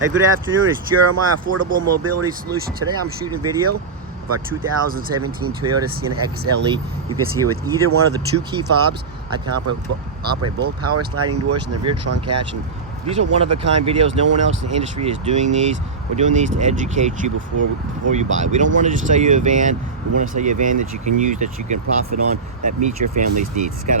Hey, good afternoon. It's Jeremiah, Affordable Mobility Solution. Today I'm shooting a video of our 2017 Toyota Sienna XLE. You can see here with either one of the two key fobs, I can operate both power sliding doors and the rear trunk hatch. And these are one-of-a-kind videos. No one else in the industry is doing these. We're doing these to educate you before you buy. We don't want to just sell you a van. We want to sell you a van that you can use, that you can profit on, that meets your family's needs. It's got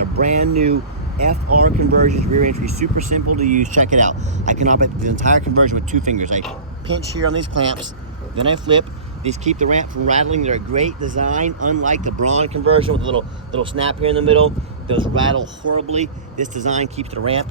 a brand new FR conversion, rear entry, super simple to use. Check it out. I can operate the entire conversion with two fingers. I pinch here on these clamps, then I flip. These keep the ramp from rattling. They're a great design, unlike the Braun conversion with a little snap here in the middle. Those rattle horribly. This design keeps the ramp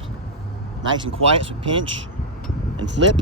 nice and quiet. So pinch and flip.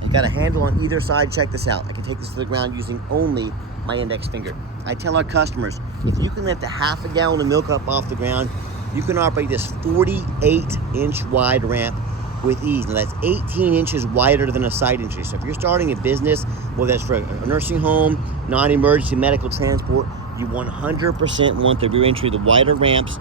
And got a handle on either side. Check this out. I can take this to the ground using only my index finger. I tell our customers, if you can lift a half a gallon of milk up off the ground, you can operate this 48-inch wide ramp with ease. Now that's 18 inches wider than a side entry. So if you're starting a business, whether that's for a nursing home, non-emergency medical transport, you 100% want the rear entry, the wider ramps,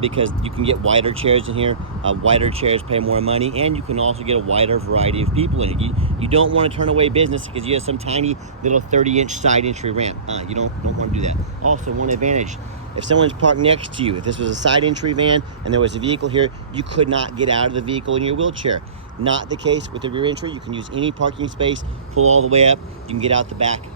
because you can get wider chairs in here. Wider chairs pay more money, and you can also get a wider variety of people in it. You don't want to turn away business because you have some tiny little 30-inch side entry ramp. You don't want to do that. Also, one advantage, if someone's parked next to you, if this was a side entry van and there was a vehicle here, you could not get out of the vehicle in your wheelchair. Not the case with the rear entry. You can use any parking space, pull all the way up, you can get out the back,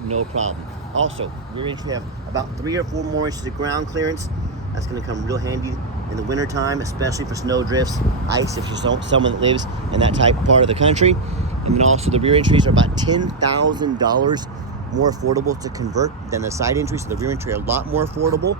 no problem. Also, rear entry have about 3 or 4 more inches of ground clearance. That's going to come real handy in the winter time, especially for snow drifts, ice, if you're someone that lives in that type of part of the country. And then also the rear entries are about $10,000 more affordable to convert than the side entry, so the rear entry are a lot more affordable.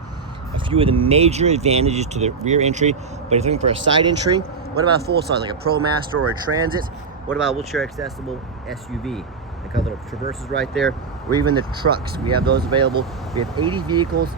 A few of the major advantages to the rear entry, but if you're looking for a side entry, what about a full size, like a ProMaster or a Transit? What about a wheelchair accessible SUV? Like our little Traverses right there, or even the trucks. We have those available. We have 80 vehicles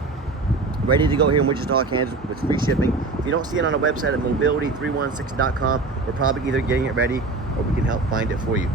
ready to go here in Wichita, Kansas with free shipping. If you don't see it on our website at mobility316.com, we're probably either getting it ready or we can help find it for you.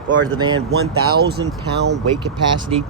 As far as the van, 1,000-pound weight capacity,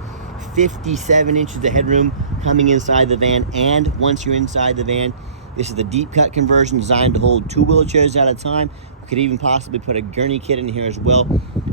57 inches of headroom coming inside the van. And once you're inside the van, this is the deep cut conversion designed to hold 2 wheelchairs at a time. We could even possibly put a gurney kit in here as well.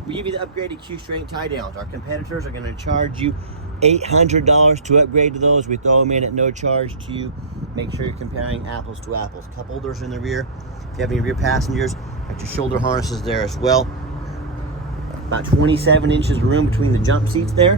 We give you the upgraded Q-strength tie downs. Our competitors are going to charge you $800 to upgrade to those. We throw them in at no charge to you. Make sure you're comparing apples to apples. Cup holders in the rear. If you have any rear passengers, got your shoulder harnesses there as well. About 27 inches of room between the jump seats there.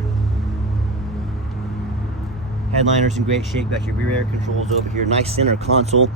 Headliner's in great shape. Got your rear air controls over here. Nice center console.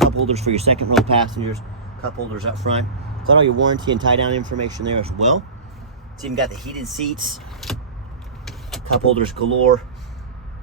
Cup holders for your second row passengers. Cup holders up front. Got all your warranty and tie down information there as well. It's even got the heated seats. Cup holders galore.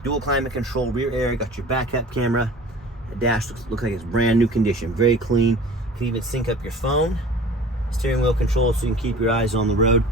Dual climate control, rear air. Got your backup camera. The dash looks like it's brand new condition. Very clean. You can even sync up your phone. Steering wheel control so you can keep your eyes on the road.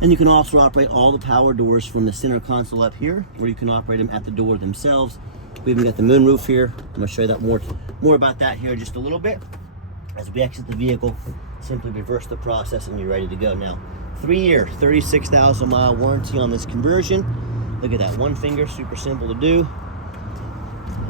And you can also operate all the power doors from the center console up here, or you can operate them at the door themselves. We even got the moonroof here. I'm going to show you that more about that here in just a little bit. As we exit the vehicle, simply reverse the process and you're ready to go. Now, 3-year, 36,000 mile warranty on this conversion. Look at that, one finger, super simple to do.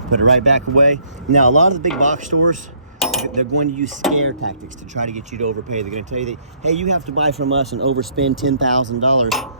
Put it right back away. Now, a lot of the big box stores, they're going to use scare tactics to try to get you to overpay. They're going to tell you that, hey, you have to buy from us and overspend $10,000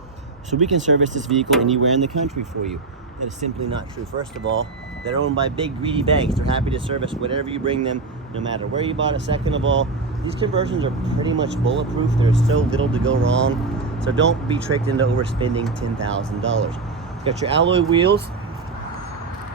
so we can service this vehicle anywhere in the country for you. That is simply not true. First of all, they're owned by big greedy banks. They're happy to service whatever you bring them, no matter where you bought it. Second of all, these conversions are pretty much bulletproof. There's so little to go wrong. So don't be tricked into overspending $10,000. Got your alloy wheels.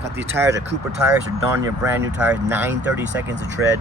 Got these tires are Cooper tires. They're darn near brand new tires. 932 of tread.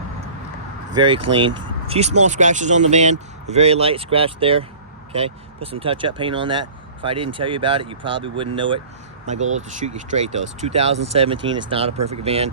Very clean. A few small scratches on the van. A very light scratch there. Okay. Put some touch-up paint on that. If I didn't tell you about it, you probably wouldn't know it. My goal is to shoot you straight though. It's 2017. It's not a perfect van.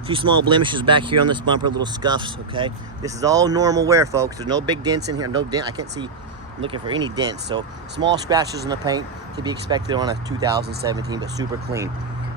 A few small blemishes back here on this bumper, little scuffs. Okay. This is all normal wear, folks. There's no big dents in here. No dent. I can't see. I'm looking for any dents. So small scratches in the paint to be expected on a 2017, but super clean.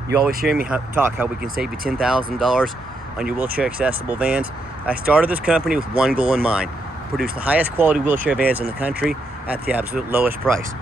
You always hear me talk how we can save you $10,000 on your wheelchair accessible vans. I started this company with one goal in mind: produce the highest quality wheelchair vans in the country at the absolute lowest price.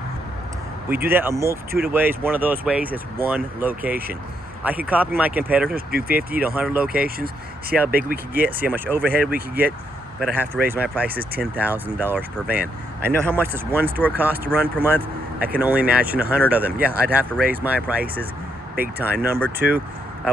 We do that a multitude of ways. One of those ways is one location. I could copy my competitors, do 50 to 100 locations, see how big we could get, see how much overhead we could get, but I have to raise my prices $10,000 per van. I know how much this one store costs to run per month. I can only imagine 100 of them. Yeah, I'd have to raise my prices big time. Number two,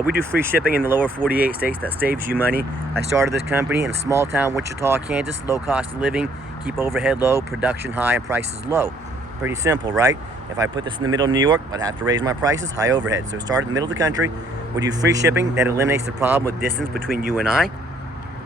we do free shipping in the lower 48 states. That saves you money. I started this company in a small town, Wichita, Kansas. Low cost of living, keep overhead low, production high, and prices low. Pretty simple, right? If I put this in the middle of New York, I'd have to raise my prices, high overhead. So start in the middle of the country. We do free shipping. That eliminates the problem with distance between you and I.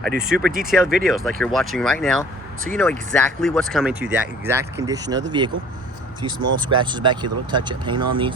I do super detailed videos like you're watching right now, so you know exactly what's coming to you, the exact condition of the vehicle. A few small scratches back here, little touch-up paint on these.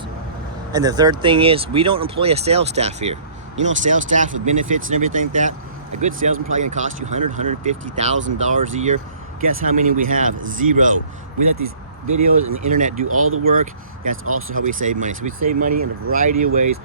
And the third thing is, we don't employ a sales staff here. You know, sales staff with benefits and everything like that, a good salesman probably gonna cost you $100,000, $150,000 a year. Guess how many we have? Zero. We let these videos and the internet do all the work. That's also how we save money. So we save money in a variety of ways.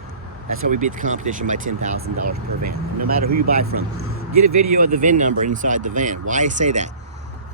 That's how we beat the competition by $10,000 per van, no matter who you buy from. Get a video of the VIN number inside the van. Why I say that?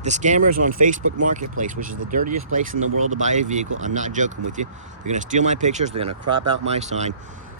The scammers on Facebook Marketplace, which is the dirtiest place in the world to buy a vehicle, I'm not joking with you. They're gonna steal my pictures, they're gonna crop out my sign.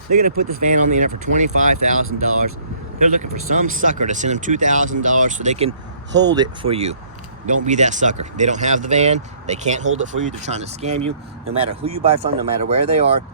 They're gonna put this van on the internet for $25,000. They're looking for some sucker to send them $2,000 so they can hold it for you. Don't be that sucker. They don't have the van, they can't hold it for you, they're trying to scam you. No matter who you buy from, no matter where they are,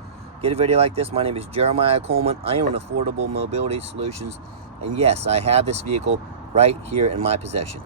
get a video like this. My name is Jeremiah Coleman. I own Affordable Mobility Solutions. And yes, I have this vehicle right here in my possession.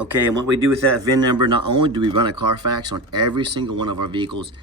Okay, and what we do with that VIN number, not only do we run a Carfax on every single one of our vehicles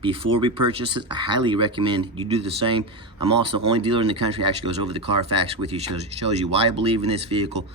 before we purchase it, I highly recommend you do the same. I'm also the only dealer in the country that actually goes over the Carfax with you, shows you why I believe in this vehicle,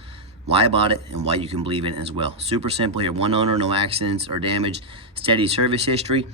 why I bought it, and why you can believe in it as well. Super simple here, one owner, no accidents or damage, steady service history.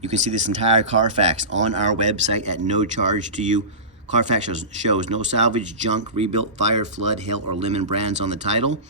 You can see this entire Carfax on our website at no charge to you. Carfax shows no salvage, junk, rebuilt, fire, flood, hail, or lemon brands on the title,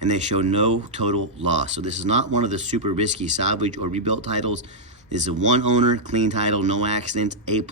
and they show no total loss. So this is not one of the super risky salvage or rebuilt titles. This is a one owner, clean title, no accidents, A+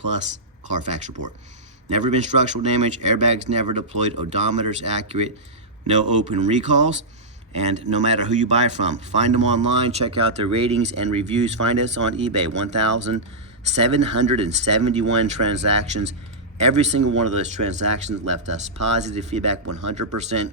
Carfax report. Never been structural damage, airbags never deployed, odometer's accurate, no open recalls. And no matter who you buy from, find them online, check out their ratings and reviews. Find us on eBay, 1,771 transactions. Every single one of those transactions left us positive feedback, 100%.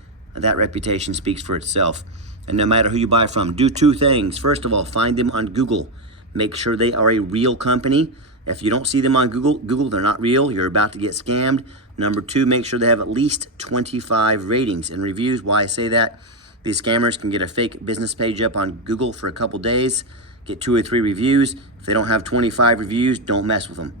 That reputation speaks for itself. And no matter who you buy from, do two things. First of all, find them on Google. Make sure they are a real company. If you don't see them on Google, they're not real. You're about to get scammed. Number two, make sure they have at least 25 ratings and reviews. Why I say that? These scammers can get a fake business page up on Google for a couple days, get 2 or 3 reviews. If they don't have 25 reviews, don't mess with them.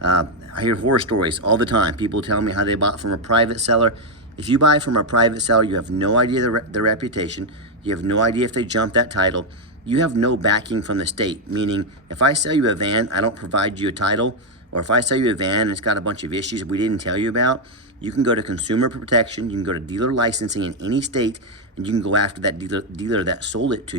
I hear horror stories all the time. People tell me how they bought from a private seller. If you buy from a private seller, you have no idea their reputation. You have no idea if they jumped that title. You have no backing from the state, meaning if I sell you a van, I don't provide you a title, or if I sell you a van and it's got a bunch of issues we didn't tell you about, you can go to consumer protection, you can go to dealer licensing in any state, and you can go after that dealer that sold it to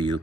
you.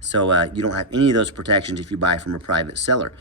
So you don't have any of those protections if you buy from a private seller.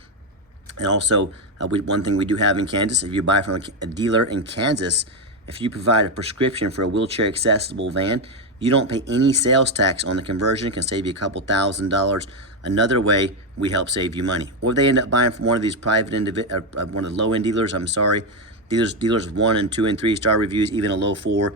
And also, one thing we do have in Kansas, if you buy from a dealer in Kansas, if you provide a prescription for a wheelchair accessible van, you don't pay any sales tax on the conversion. It can save you a couple $1,000s. Another way we help save you money. Or they end up buying from one of these private one of the low-end dealers, dealers with 1 and 2 and 3 star reviews, even a low 4.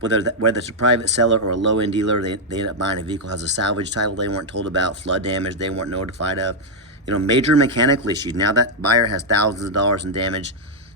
Whether it's a private seller or a low-end dealer, they end up buying a vehicle that has a salvage title they weren't told about, flood damage they weren't notified of, major mechanical issues. Now that buyer has thousands of dollars in damage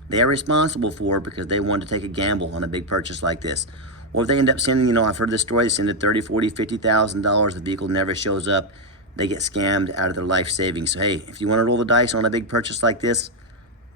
they are responsible for because they wanted to take a gamble on a big purchase like this. Or if they end up sending, I've heard this story, they send it $30,000, $40,000, $50,000, the vehicle never shows up, they get scammed out of their life savings. So hey, if you want to roll the dice on a big purchase like this,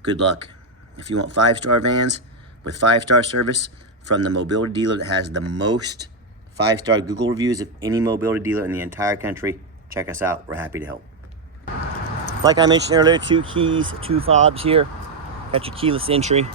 good luck. If you want 5-star vans with 5-star service from the mobility dealer that has the most 5-star Google reviews of any mobility dealer in the entire country, check us out. We're happy to help. Like I mentioned earlier, 2 keys, 2 fobs here. Got your keyless entry.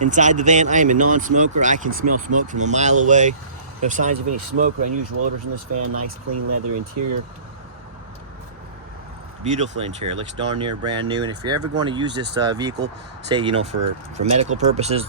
Inside the van, I am a non-smoker. I can smell smoke from a mile away. No signs of any smoke or unusual odors in this van. Nice, clean leather interior. Beautiful interior. Looks darn near brand new. And if you're ever going to use this vehicle, say, for medical purposes,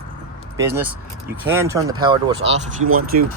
business, you can turn the power doors off if you want to.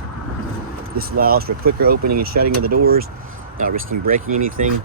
This allows for quicker opening and shutting of the doors, not risking breaking anything.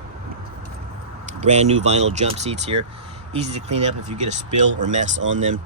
Brand new vinyl jump seats here. Easy to clean up if you get a spill or mess on them.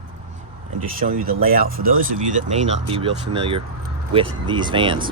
And just showing you the layout for those of you that may not be real familiar with these vans.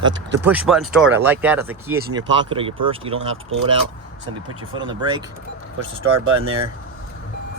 Got the push button start. I like that. If the key is in your pocket or your purse, you don't have to pull it out. Simply put your foot on the brake, push the start button there,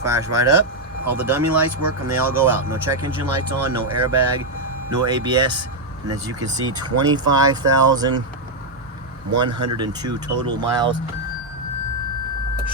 fires right up. All the dummy lights work and they all go out. No check engine lights on, no airbag, no ABS. And as you can see, 25,102 total miles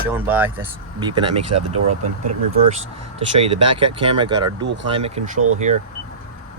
shown by. That's beeping, that makes it have the door open. Put it in reverse to show you the backup camera. Got our dual climate control here.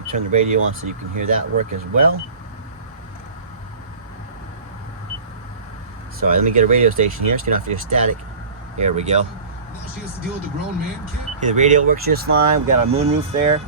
Turn the radio on so you can hear that work as well. Sorry, let me get a radio station here so you don't have to hear static. There we go. She has to deal with the grown man kid. Yeah, the radio works just fine. We got our moonroof there.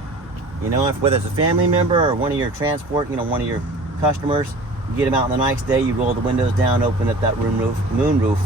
You know, if whether it's a family member or one of your transport, you know, one of your customers, you get them out on the nice day, you roll the windows down, open up that moonroof.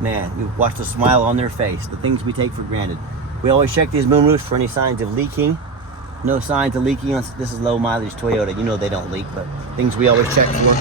Man, you watch the smile on their face. The things we take for granted. We always check these moonroofs for any signs of leaking. No signs of leaking. This is low mileage Toyota. You know they don't leak, but things we always check for.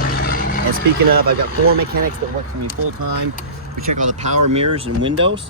And speaking of, I've got 4 mechanics that work for me full time. We check all the power mirrors and windows.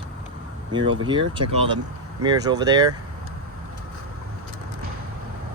Mirror over here. Check all the mirrors over there.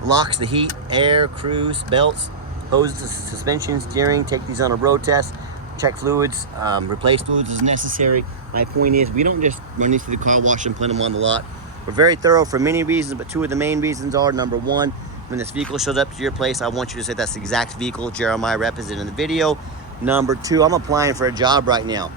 Locks, the heat, air, cruise, belts, hoses, suspension, steering. Take these on a road test. Check fluids. Replace fluids as necessary. My point is, we don't just run these through the car wash and put them on the lot. We're very thorough for many reasons, but 2 of the main reasons are, number 1, when this vehicle shows up to your place, I want you to say that's the exact vehicle Jeremiah represented in the video. Number 2, I'm applying for a job right now.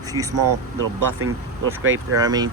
A few small little buffing, little scrapes there, I mean.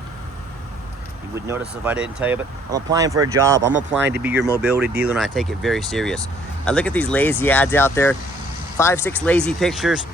You would notice if I didn't tell you, but I'm applying for a job. I'm applying to be your mobility dealer, and I take it very serious. I look at these lazy ads out there, 5, 6 lazy pictures,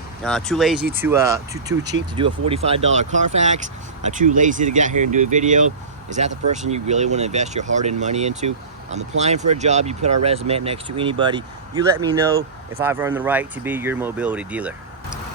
too lazy to, too cheap to do a $45 Carfax, too lazy to get out here and do a video. Is that the person you really want to invest your hard-earned money into? I'm applying for a job. You put our resume next to anybody. You let me know if I've earned the right to be your mobility dealer.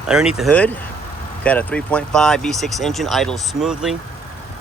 Underneath the hood, got a 3.5 V6 engine, idles smoothly.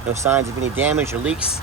No signs of any damage or leaks.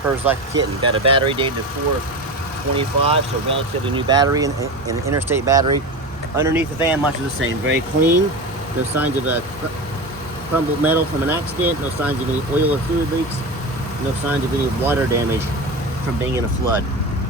Purrs like a kitten. Got a battery dated 4/25, so relatively new battery, and an interstate battery. Underneath the van, much of the same. Very clean. No signs of a crumbled metal from an accident. No signs of any oil or fluid leaks. No signs of any water damage from being in a flood.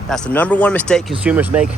That's the number 1 mistake consumers make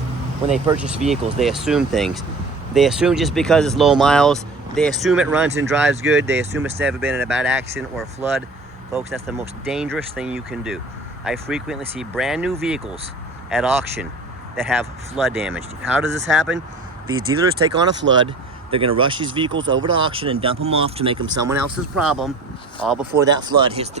when they purchase vehicles. They assume things. They assume just because it's low miles, they assume it runs and drives good, they assume it's never been in a bad accident or a flood. Folks, that's the most dangerous thing you can do. I frequently see brand new vehicles at auction that have flood damage. How does this happen? These dealers take on a flood. They're gonna rush these vehicles over to auction and dump them off to make them someone else's problem, all before that flood hits the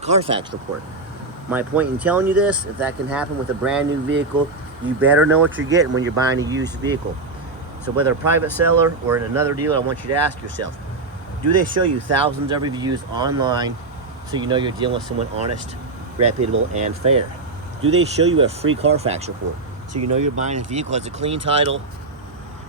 Carfax report. My point in telling you this, if that can happen with a brand new vehicle, you better know what you're getting when you're buying a used vehicle. So whether a private seller or in another dealer, I want you to ask yourself, do they show you thousands of reviews online so you know you're dealing with someone honest, reputable, and fair? Do they show you a free Carfax report so you know you're buying a vehicle that has a clean title,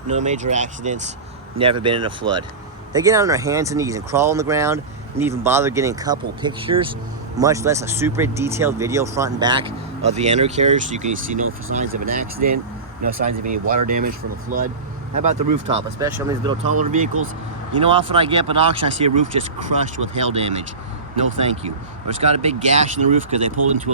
no major accidents, never been in a flood? They get on their hands and knees and crawl on the ground and even bother getting a couple pictures, much less a super detailed video front and back of the undercarriage so you can see no signs of an accident, no signs of any water damage from a flood. How about the rooftop, especially on these little taller vehicles? You know, often I get up at auction, I see a roof just crushed with hail damage. No thank you. Or it's got a big gash in the roof because they pulled into a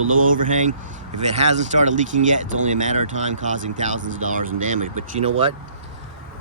low overhang. If it hasn't started leaking yet, it's only a matter of time causing thousands of dollars in damage. But you know what?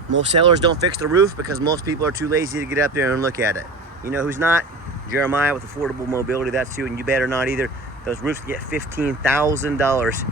Most sellers don't fix the roof because most people are too lazy to get up there and look at it. You know who's not? Jeremiah with Affordable Mobility, that's you, and you better not either. Those roofs get $15,000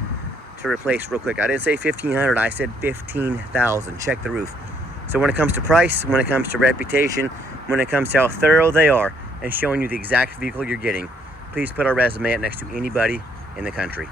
to replace real quick. I didn't say $1,500, I said $15,000. Check the roof. So when it comes to price, when it comes to reputation, when it comes to how thorough they are and showing you the exact vehicle you're getting, please put our resume up next to anybody in the country.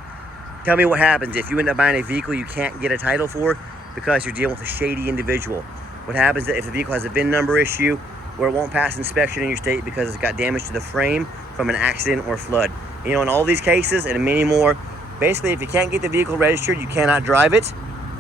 Tell me what happens if you end up buying a vehicle you can't get a title for because you're dealing with a shady individual. What happens if the vehicle has a VIN number issue where it won't pass inspection in your state because it's got damage to the frame from an accident or flood? You know, in all these cases and many more, basically if you can't get the vehicle registered, you cannot drive it.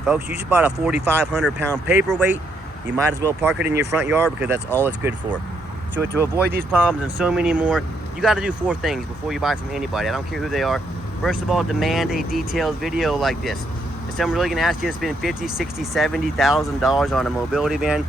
Folks, you just bought a 4,500 pound paperweight. You might as well park it in your front yard because that's all it's good for. So to avoid these problems and so many more, you got to do 4 things before you buy from anybody. I don't care who they are. First of all, demand a detailed video like this. If someone really gonna ask you to spend $50,000, $60,000, $70,000 on a mobility van,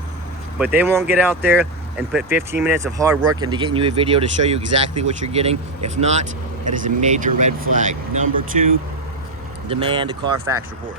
but they won't get out there and put 15 minutes of hard work into getting you a video to show you exactly what you're getting. If not, that is a major red flag. Number 2, demand a Carfax report.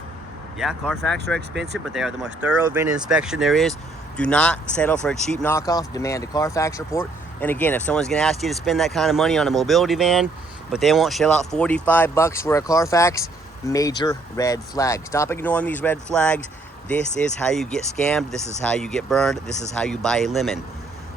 Yeah, Carfax are expensive, but they are the most thorough VIN inspection there is. Do not settle for a cheap knockoff. Demand a Carfax report. And again, if someone's going to ask you to spend that kind of money on a mobility van, but they won't shell out 45 bucks for a Carfax, major red flag. Stop ignoring these red flags. This is how you get scammed. This is how you get burned. This is how you buy a lemon.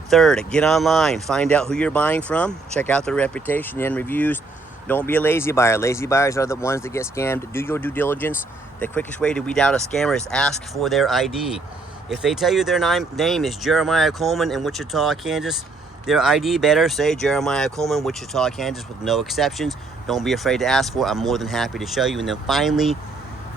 Third, get online. Find out who you're buying from. Check out their reputation and reviews. Don't be a lazy buyer. Lazy buyers are the ones that get scammed. Do your due diligence. The quickest way to weed out a scammer is ask for their ID. If they tell you their name is Jeremiah Coleman in Wichita, Kansas, their ID better say Jeremiah Coleman, Wichita, Kansas, with no exceptions. Don't be afraid to ask for it. I'm more than happy to show you. And then finally,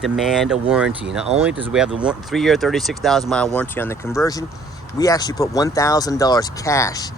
demand a warranty. Not only does we have the 3-year, 36,000-mile warranty on the conversion, we actually put $1,000 cash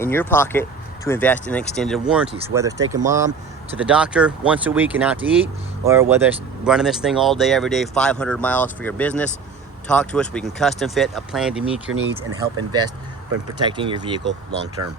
in your pocket to invest in extended warranties, whether it's taking mom to the doctor once a week and out to eat, or whether it's running this thing all day, every day, 500 miles for your business. Talk to us. We can custom fit a plan to meet your needs and help invest in protecting your vehicle long term.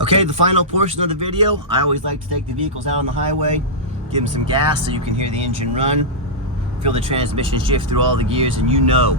Okay, the final portion of the video, I always like to take the vehicles out on the highway, give them some gas so you can hear the engine run, feel the transmission shift through all the gears, and you know,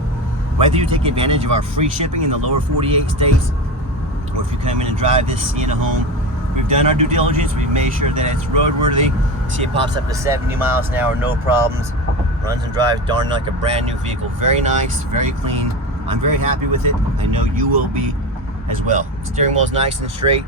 whether you take advantage of our free shipping in the lower 48 states, or if you come in and drive this Sienna home, we've done our due diligence. We've made sure that it's roadworthy. See, it pops up to 70 miles an hour, no problems. Runs and drives darn like a brand new vehicle. Very nice, very clean. I'm very happy with it. I know you will be as well. Steering wheel's nice and straight.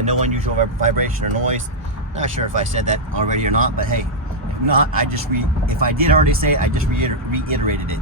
No unusual vibration or noise. Not sure if I said that already or not, but hey, if not, if I did already say it, I just reiterated it.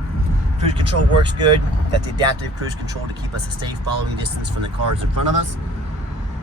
Cruise control works good. Got the adaptive cruise control to keep us a safe following distance from the cars in front of us.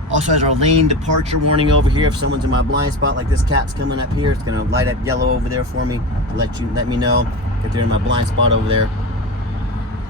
Also has our lane departure warning over here. If someone's in my blind spot, like this cat's coming up here, it's gonna light up yellow over there for me to let me know that they're in my blind spot over there.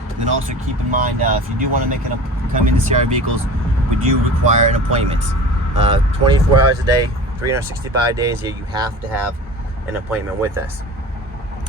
And then also keep in mind, if you do want to come in to see our vehicles, we do require an appointment. 24 hours a day, 365 days a year, you have to have an appointment with us.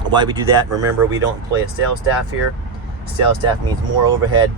Why we do that? Remember, we don't employ a sales staff here. Sales staff means more overhead.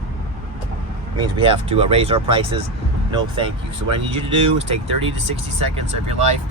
It means we have to raise our prices. No, thank you. So what I need you to do is take 30 to 60 seconds of your life.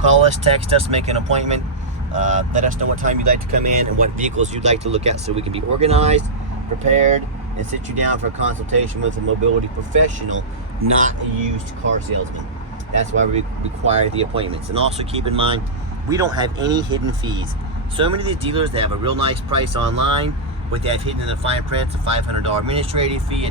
Call us, text us, make an appointment. Let us know what time you'd like to come in and what vehicles you'd like to look at so we can be organized, prepared, and sit you down for a consultation with a mobility professional, not a used car salesman. That's why we require the appointments. And also keep in mind, we don't have any hidden fees. So many of these dealers, they have a real nice price online, but they have hidden in the fine print a $500 administrative fee, a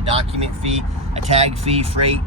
document fee, a tag fee, freight,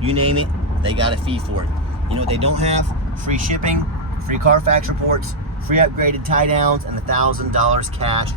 you name it, they got a fee for it. You know what they don't have? Free shipping, free Carfax reports, free upgraded tie downs, and $1,000 cash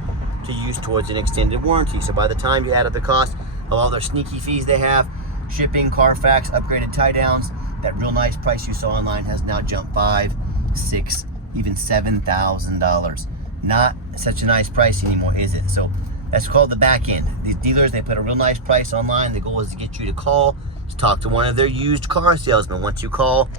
to use towards an extended warranty. So by the time you add up the cost of all their sneaky fees they have, shipping, Carfax, upgraded tie downs, that real nice price you saw online has now jumped $5,000, $6,000, even $7,000. Not such a nice price anymore, is it? So that's called the back end. These dealers, they put a real nice price online. The goal is to get you to call, to talk to one of their used car salesmen. Once you call,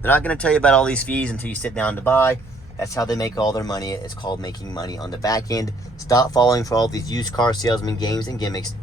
they're not going to tell you about all these fees until you sit down to buy. That's how they make all their money. It's called making money on the back end. Stop falling for all these used car salesman games and gimmicks.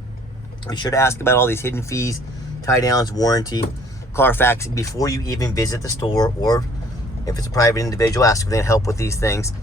Be sure to ask about all these hidden fees, tie downs, warranty, Carfax before you even visit the store, or if it's a private individual, ask for their help with these things.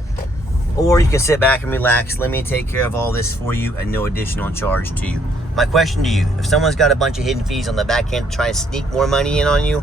Or you can sit back and relax. Let me take care of all this for you at no additional charge to you. My question to you, if someone's got a bunch of hidden fees on the back end to try and sneak more money in on you,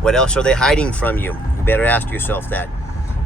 what else are they hiding from you? You better ask yourself that.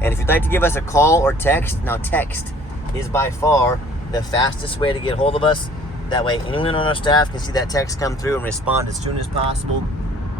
And if you'd like to give us a call or text, now text is by far the fastest way to get hold of us. That way anyone on our staff can see that text come through and respond as soon as possible.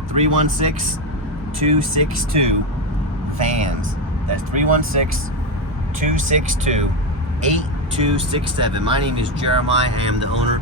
316-262-FANS. That's 316-262-8267. My name is Jeremiah. I am the owner.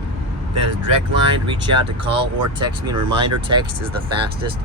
That is a direct line to reach out to call or text me. And a reminder, text is the fastest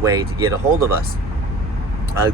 way to get a hold of us.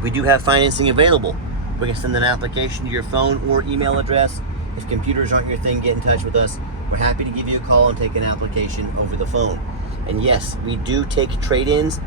We do have financing available. We can send an application to your phone or email address. If computers aren't your thing, get in touch with us. We're happy to give you a call and take an application over the phone. And yes, we do take trade-ins,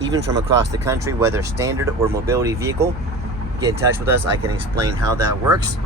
even from across the country, whether standard or mobility vehicle. Get in touch with us. I can explain how that works.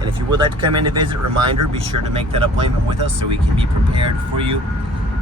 And if you would like to come in to visit, reminder, be sure to make that appointment with us so we can be prepared for you.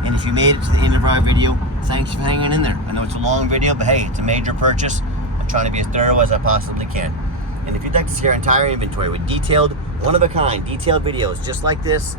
And if you made it to the end of our video, thanks for hanging in there. I know it's a long video, but hey, it's a major purchase. I'm trying to be as thorough as I possibly can. And if you'd like to see our entire inventory with detailed, one-of-a-kind, detailed videos just like this,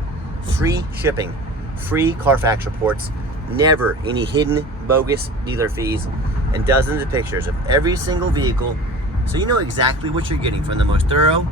free shipping, free Carfax reports, never any hidden, bogus dealer fees, and dozens of pictures of every single vehicle, so you know exactly what you're getting from the most thorough,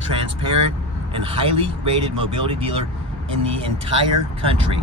transparent, and highly rated mobility dealer in the entire country.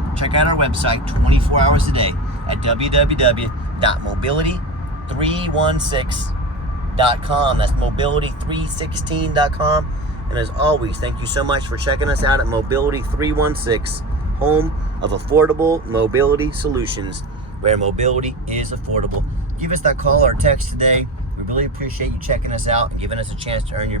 Check out our website 24 hours a day at www.mobility316.com. That's mobility316.com. And as always, thank you so much for checking us out at Mobility 316, home of affordable mobility solutions, where mobility is affordable. Give us that call or text today. We really appreciate you checking us out and giving us a chance to earn your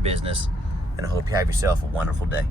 business. And I hope you have yourself a wonderful day.